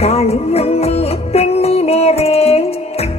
കാളിയുണ്ണി പെണ്ണിനേറെ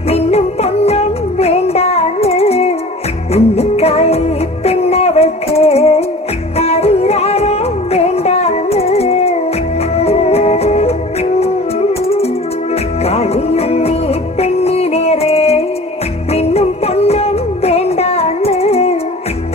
മിന്നും പൊന്നും വേണ്ടാന്ന് ഉണ്ണിക്കാളി പെണ്ണവൾക്ക് ആരിരാരും വേണ്ടാന്ന് കാളിയുണ്ണി പെണ്ണിനേറെ മിന്നും പൊന്നും വേണ്ടാന്ന്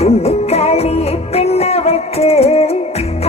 ഉണ്ണിക്കാളി പെണ്ണവൾക്ക്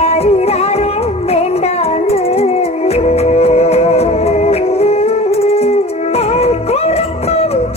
ആരിരാരും വേണ്ടാന്ന്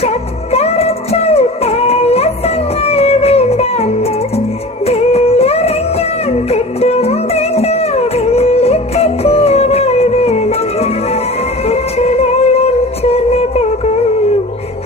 ചക്കരച്ചൽ പായസങ്ങൾ വേണ്ടാന്ന് വെള്ളിറങ്ങാൻ കെട്ടും വേണ്ട വെള്ളിക്കെട്ടുകൾ വേണം അച്ഛനോളം ചൊന്നു പോകും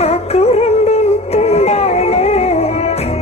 ആ കുറുമ്പിൻ തുണ്ടാണ്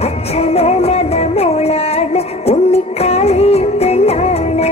അച്ഛനോ മനമോളാണ് ഉണ്ണിക്കാളി പെണ്ണാണ്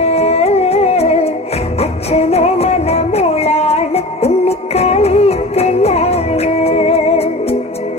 അച്ഛനോ മനമോളാണ് ഉണ്ണിക്കാളി പെണ്ണാണ്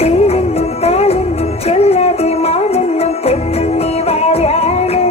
തേനെന്നും പാലെന്നും ചൊല്ലാതെ മാനെന്നും പൊന്നി വാഴാണ്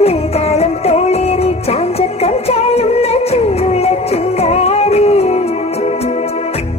വേതാളം തോളേറി ചാഞ്ചക്കം ചായുന്ന ചൂടുള്ള ചിങ്കാരി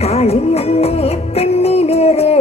കാളിയുണ്ണി പെണ്ണിനേറെ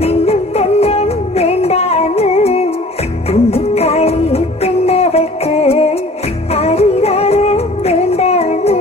മിന്നും പൊന്നും വേണ്ടാന്ന് ഉണ്ണിക്കാളി പെണ്ണവൾക്ക് ആരിരാരും വേണ്ടാന്ന്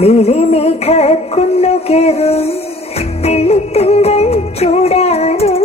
നീലി മേഘ കുന്നുകേറും വെള്ളിത്തിങ്കൾ ചൂടാനും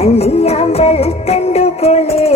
അല്ലിയാമ്പൽ തണ്ടുപോലെ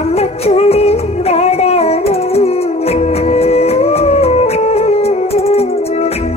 അമ്മ ചൂടിൽ വാടാനും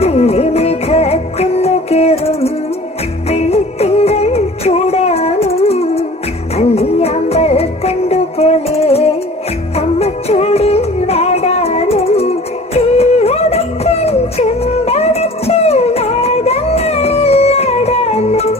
നീലി മേഘ കുന്നുകേറും വെള്ളിത്തിങ്കൾ ചൂടാനും അല്ലിയാമ്പൽ തണ്ടുപോലെ അമ്മ ചൂടിൽ വാടാനും ചെമ്പടച്ചിൽ നാദങ്ങളിലാടാനും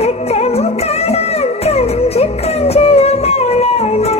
വെട്ടം കാണാൻ കഞ്ചി കഞ്ചിയ മോളാണ്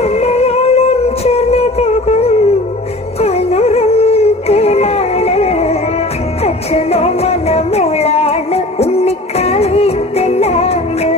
അമ്മയോളം ചേർന്ന് പോകും പലരും തേനാണ് അച്ഛനോ മനമോളാണ് ഉണ്ണിക്കാളി പെണ്ണാണ്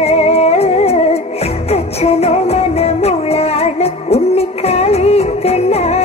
അച്ഛനോ മനമോളാണ് ഉണ്ണിക്കാളി പെണ്ണാണ്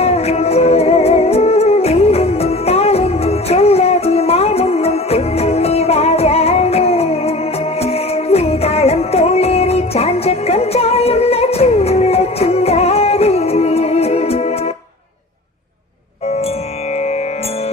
ചാഞ്ചക്കം ചായുന്ന ചൂടുള്ള ചിങ്കാരി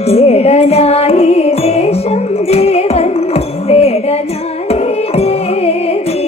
വേടനായി വേഷം ദേവൻ വേടനായി ദേവി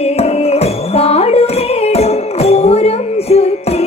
കാടുമേടും ദൂരം ചുറ്റി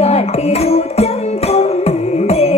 കാട്ടിലൂറ്റം കൊണ്ടേ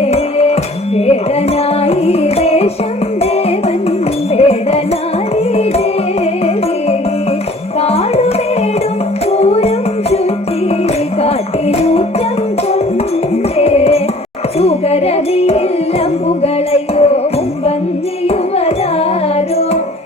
വേടനായി വേഷം ദേവൻ വേടനായി ദേവി കാടുമേടും കാട്ടിലൂറ്റം കൊണ്ടേ സുകരതിയില്ലമ്പുകളയോ മുമ്പന്നിയുവതാരോ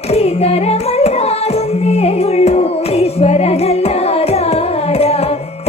ശ്രീകരമല്ലാതുന്നേയുള്ളൂ ഈശ്വരനല്ലാതാരാ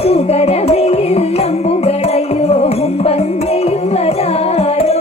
സുകരതിയില്ലമ്പുകളയോ മുമ്പന്നിയുവതാരോ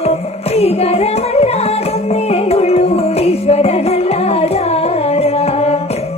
ശ്രീകരമല്ലാതുന്നേയുള്ളൂ ഈശ്വരനല്ലാതാരാ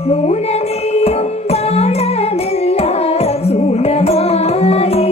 നൂനനെയും ബാണമെല്ലാം സൂനമായി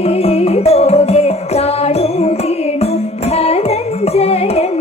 പോകെ താണു വീണു ധനഞ്ജയൻ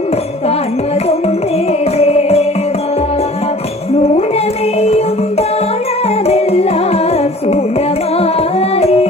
കാൺമതൊന്നേ ദേവാ നൂനനെയും ബാണമെല്ലാം സൂനമായി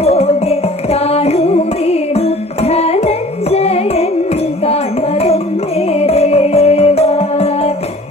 പോകെ താണു വീണു ധനഞ്ജയൻ കാൺമതൊന്നേ ദേവാ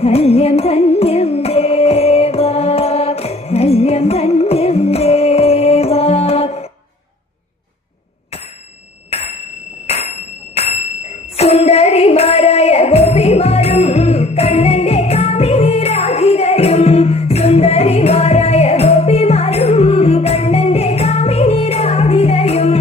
ധന്യം ധന്യം ദേവാ ധന്യം ധന്യം ദേവാ സുന്ദരിമാരായ ഗോപിമാരും കണ്ണന്റെ കാമിനിരാധികരും സുന്ദരിമാരായ ഗോപിമാരും കണ്ണന്റെ കാമിനിരാധികരും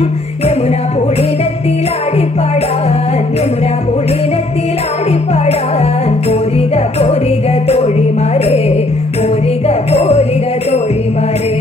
യമുന പൂളിനത്തിലാടിപ്പാടാൻ യമുന പൂളി ഈണത്തിലാടിപ്പാടാൻ പോരിക പോരിക തോഴിമാരെ, പോരിക പോരിക തോഴിമാരെ.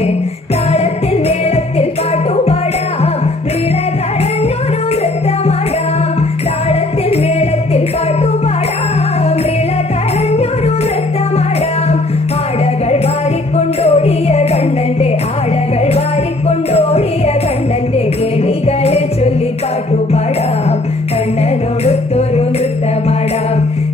താളത്തിൽ മേളത്തിൽ പാട്ടുപാടാം, വിള കളഞ്ഞൊരു നൃത്തമാടാം. താളത്തിൽ മേളത്തിൽ പാട്ടുപാടാം, വിള കളഞ്ഞൊരു നൃത്തമാടാം. ആടകൾ വാരിക്കൊണ്ടോടിയ കണ്ണന്റെ, ആടകൾ വാരിക്കൊണ്ടോടിയ കണ്ണന്റെ കേളികളെ ചൊല്ലി പാട്ടുപാടാം, കണ്ണനോടൊത്തൊരു നൃത്തമാടാം.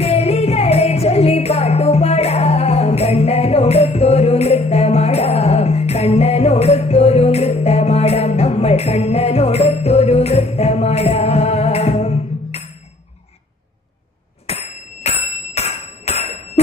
കേളികളെ ചൊല്ലി പാട്ടുപാടാം, കണ്ണനോടൊത്തൊരു നൃത്തമാടാം, കണ്ണനോടൊത്തൊരു നൃത്തമാടാം. നമ്മൾ കണ്ണനോടൊത്തൊരു നൃത്തമാടാം.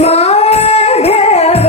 മാധവ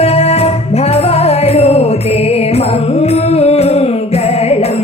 ഭവാനുതേ മംഗളം,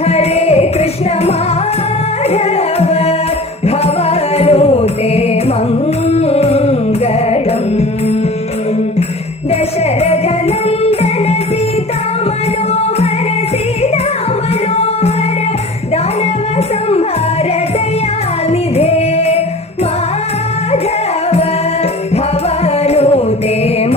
ഹരേ കൃഷ്ണ മാധവ ഭവാനുതേ മംഗളം. ദശരഥ